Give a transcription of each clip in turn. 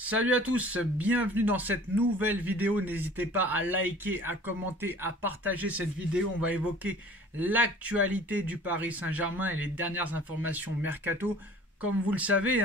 Salut à tous, bienvenue dans cette nouvelle vidéo. N'hésitez pas à liker, à commenter, à partager cette vidéo. On va évoquer l'actualité du Paris Saint-Germain et les dernières informations mercato. Comme vous le savez,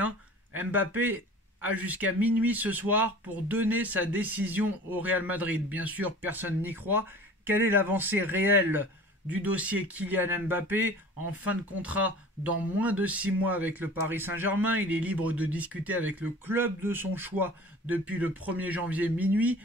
Mbappé a jusqu'à minuit ce soir pour donner sa décision au Real Madrid. Bien sûr, personne n'y croit. Quelle est l'avancée réelle du dossier Kylian Mbappé en fin de contrat dans moins de 6 mois avec le Paris Saint-Germain? Il est libre de discuter avec le club de son choix depuis le 1er janvier minuit.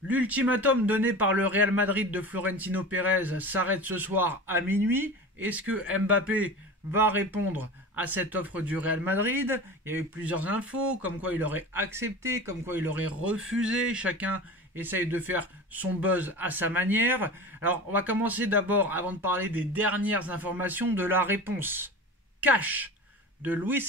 L'ultimatum donné par le Real Madrid de Florentino Pérez s'arrête ce soir à minuit. Est-ce que Mbappé va répondre à cette offre du Real Madrid? Il y a eu plusieurs infos, comme quoi il aurait accepté, comme quoi il aurait refusé. Chacun essaye de faire son buzz à sa manière. Alors, on va commencer d'abord, avant de parler des dernières informations, de la réponse cash de Luis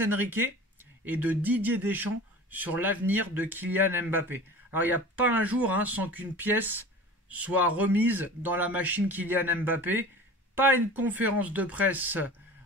Enrique et de Didier Deschamps sur l'avenir de Kylian Mbappé. Alors, il n'y a pas un jour sans qu'une pièce soit remise dans la machine Kylian Mbappé. Pas une conférence de presse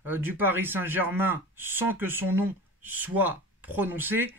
du Paris Saint-Germain sans que son nom soit prononcé.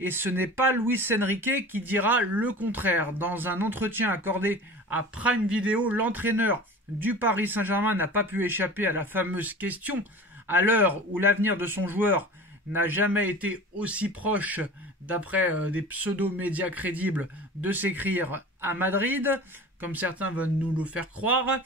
Et ce n'est pas Luis Enrique qui dira le contraire. Dans un entretien accordé à Prime Video, l'entraîneur du Paris Saint-Germain n'a pas pu échapper à la fameuse question à l'heure où l'avenir de son joueur n'a jamais été aussi proche, d'après des pseudo-médias crédibles, de s'écrire à Madrid, comme certains veulent nous le faire croire.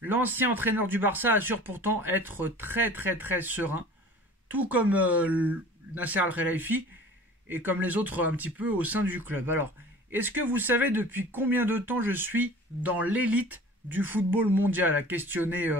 L'ancien entraîneur du Barça assure pourtant être très serein, tout comme Nasser Al-Khelaifi, et comme les autres un petit peu au sein du club. Alors, est-ce que vous savez depuis combien de temps je suis dans l'élite du football mondial, a questionné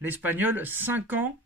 l'Espagnol. 5 ans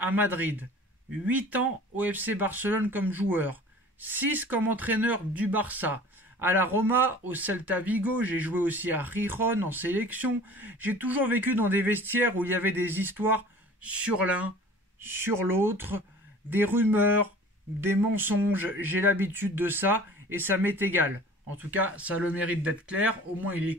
à Madrid, 8 ans au FC Barcelone comme joueur, 6 comme entraîneur du Barça, à la Roma, au Celta Vigo, j'ai joué aussi à Gijón en sélection. J'ai toujours vécu dans des vestiaires où il y avait des histoires sur l'un, sur l'autre, des rumeurs, des mensonges. J'ai l'habitude de ça et ça m'est égal. En tout cas, ça a le mérite d'être clair. Au moins, il est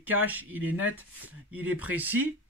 cash, il est net, il est précis.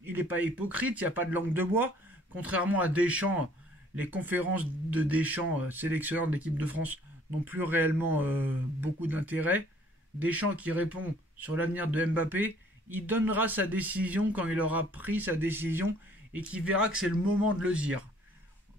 Il n'est pas hypocrite, il n'y a pas de langue de bois. Contrairement à Deschamps, les conférences de Deschamps, sélectionneur de l'équipe de France, n'ont plus réellement beaucoup d'intérêt. Deschamps qui répond sur l'avenir de Mbappé, il donnera sa décision quand il aura pris sa décision et qui verra que c'est le moment de le dire.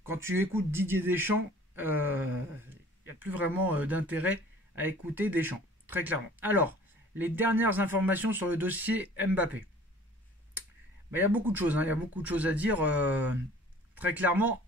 Quand tu écoutes Didier Deschamps, il n'y a plus vraiment d'intérêt à écouter Deschamps, très clairement. Alors, les dernières informations sur le dossier Mbappé. Il y a beaucoup de choses, il y a beaucoup de choses à dire. Très clairement,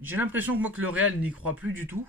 j'ai l'impression que moi que le Real n'y croit plus du tout.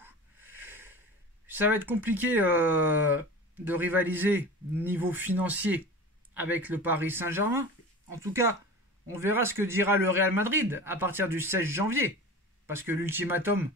Ça va être compliqué de rivaliser niveau financier avec le Paris Saint-Germain. En tout cas, on verra ce que dira le Real Madrid à partir du 16 janvier. Parce que l'ultimatum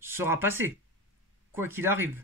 sera passé, quoi qu'il arrive.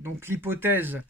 Donc l'hypothèse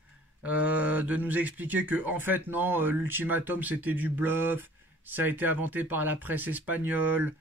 de nous expliquer que, en fait, non, l'ultimatum c'était du bluff, ça a été inventé par la presse espagnole,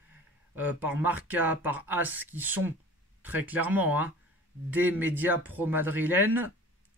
par Marca, par AS, qui sont très clairement des médias pro-madrilènes.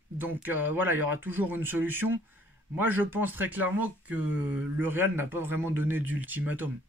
Donc voilà, il y aura toujours une solution. Moi, je pense très clairement que le Real n'a pas vraiment donné d'ultimatum.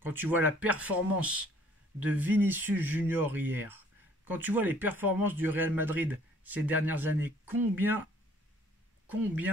Quand tu vois la performance de Vinicius Junior hier, quand tu vois les performances du Real Madrid ces dernières années, combien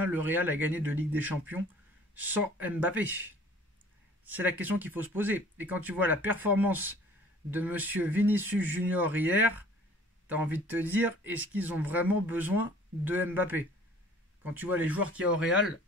le Real a gagné de Ligue des Champions sans Mbappé? C'est la question qu'il faut se poser. Et quand tu vois la performance de monsieur Vinicius Junior hier, tu as envie de te dire, est-ce qu'ils ont vraiment besoin de Mbappé? Quand tu vois les joueurs qu'il y a au Real,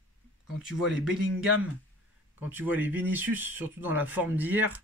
quand tu vois les Bellingham, quand tu vois les Vinicius, surtout dans la forme d'hier,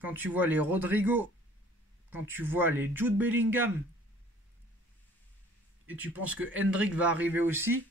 quand tu vois les Rodrigo, quand tu vois les Jude Bellingham, et tu penses que Hendrick va arriver aussi,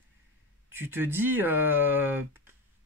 tu te dis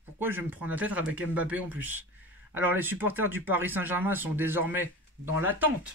pourquoi je vais me prendre la tête avec Mbappé en plus? Alors les supporters du Paris Saint-Germain sont désormais dans l'attente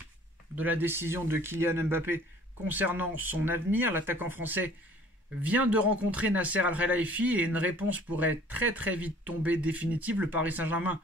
de la décision de Kylian Mbappé concernant son avenir. L'attaquant français vient de rencontrer Nasser Al-Khelaifi et une réponse pourrait très vite tomber définitive. Le Paris Saint-Germain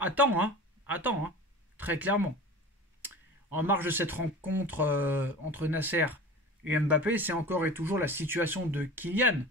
attend, très clairement. En marge de cette rencontre entre Nasser et Mbappé, c'est encore et toujours la situation de Kylian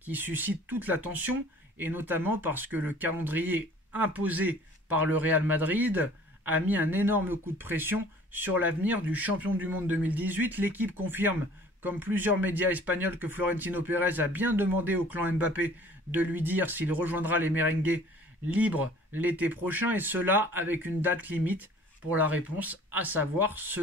qui suscite toute l'attention, et notamment parce que le calendrier imposé par le Real Madrid a mis un énorme coup de pression sur l'avenir du champion du monde 2018. L'équipe confirme, comme plusieurs médias espagnols, que Florentino Pérez a bien demandé au clan Mbappé de lui dire s'il rejoindra les merengues libres l'été prochain, et cela avec une date limite pour la réponse, à savoir ce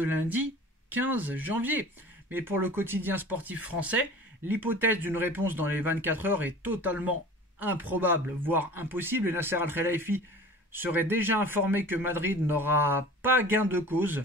lundi 15 janvier. Mais pour le quotidien sportif français, l'hypothèse d'une réponse dans les 24 heures est totalement improbable, voire impossible, et Nasser Al-Khelaifi serait déjà informé que Madrid n'aura pas gain de cause,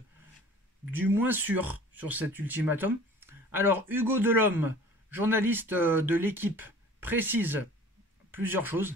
du moins sûr, sur cet ultimatum. Alors Hugo Delhomme, journaliste de l'équipe, précise plusieurs choses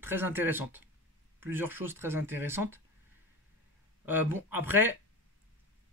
très intéressantes. Bon, après,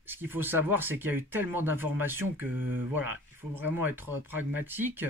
ce qu'il faut savoir, c'est qu'il y a eu tellement d'informations que, voilà, il faut vraiment être pragmatique.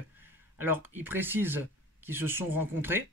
Alors, il précise qu'ils se sont rencontrés.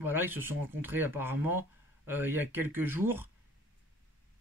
Voilà, ils se sont rencontrés apparemment il y a quelques jours.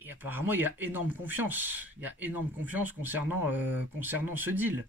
Et apparemment, il y a énorme confiance. Il y a énorme confiance concernant ce deal.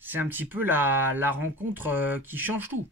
C'est un petit peu la rencontre qui change tout.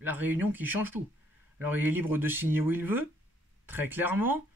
La réunion qui change tout. Alors, il est libre de signer où il veut, très clairement.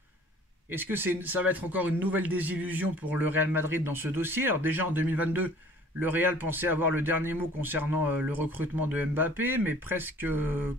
Est-ce que ça va être encore une nouvelle désillusion pour le Real Madrid dans ce dossier? Alors déjà en 2022, le Real pensait avoir le dernier mot concernant le recrutement de Mbappé, mais presque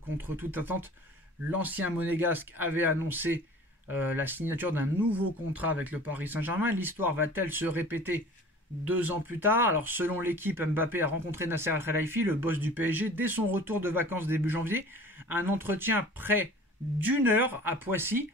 contre toute attente, l'ancien monégasque avait annoncé la signature d'un nouveau contrat avec le Paris Saint-Germain. L'histoire va-t-elle se répéter 2 ans plus tard? Alors selon l'équipe, Mbappé a rencontré Nasser Al-Khelaifi, le boss du PSG, dès son retour de vacances début janvier. Un entretien près d'1 heure à Poissy,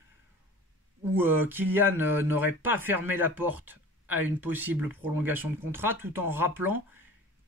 où Kylian n'aurait pas fermé la porte à une possible prolongation de contrat, tout en rappelant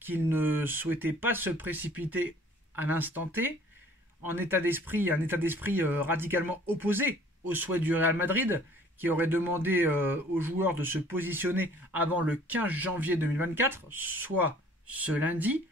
qu'il ne souhaitait pas se précipiter à l'instant T, un état d'esprit radicalement opposé au souhait du Real Madrid, qui aurait demandé aux joueurs de se positionner avant le 15 janvier 2024, soit ce lundi.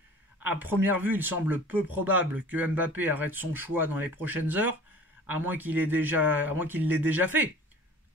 À première vue, il semble peu probable que Mbappé arrête son choix dans les prochaines heures, à moins qu'il l'ait déjà fait,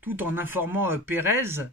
tout en informant Pérez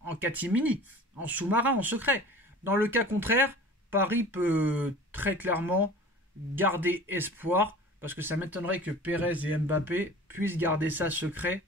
en catimini, en sous-marin, en secret. Dans le cas contraire, Paris peut très clairement garder espoir, parce que ça m'étonnerait que Pérez et Mbappé puissent garder ça secret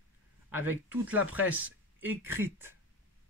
avec toute la presse écrite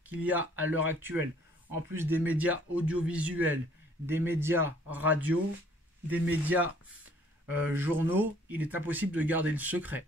qu'il y a à l'heure actuelle, en plus des médias audiovisuels, des médias radio, des médias journaux. Il est impossible de garder le secret,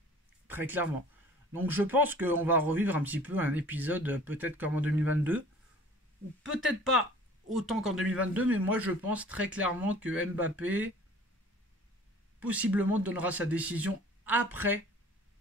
très clairement. Donc je pense qu'on va revivre un petit peu un épisode peut-être comme en 2022, ou peut-être pas autant qu'en 2022, mais moi je pense très clairement que Mbappé possiblement donnera sa décision après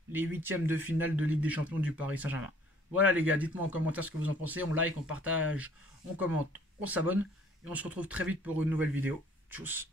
les 8e de finale de Ligue des Champions du Paris Saint-Germain. Voilà les gars, dites-moi en commentaire ce que vous en pensez, on like, on partage, on commente, on s'abonne, et on se retrouve très vite pour une nouvelle vidéo. Tchuss.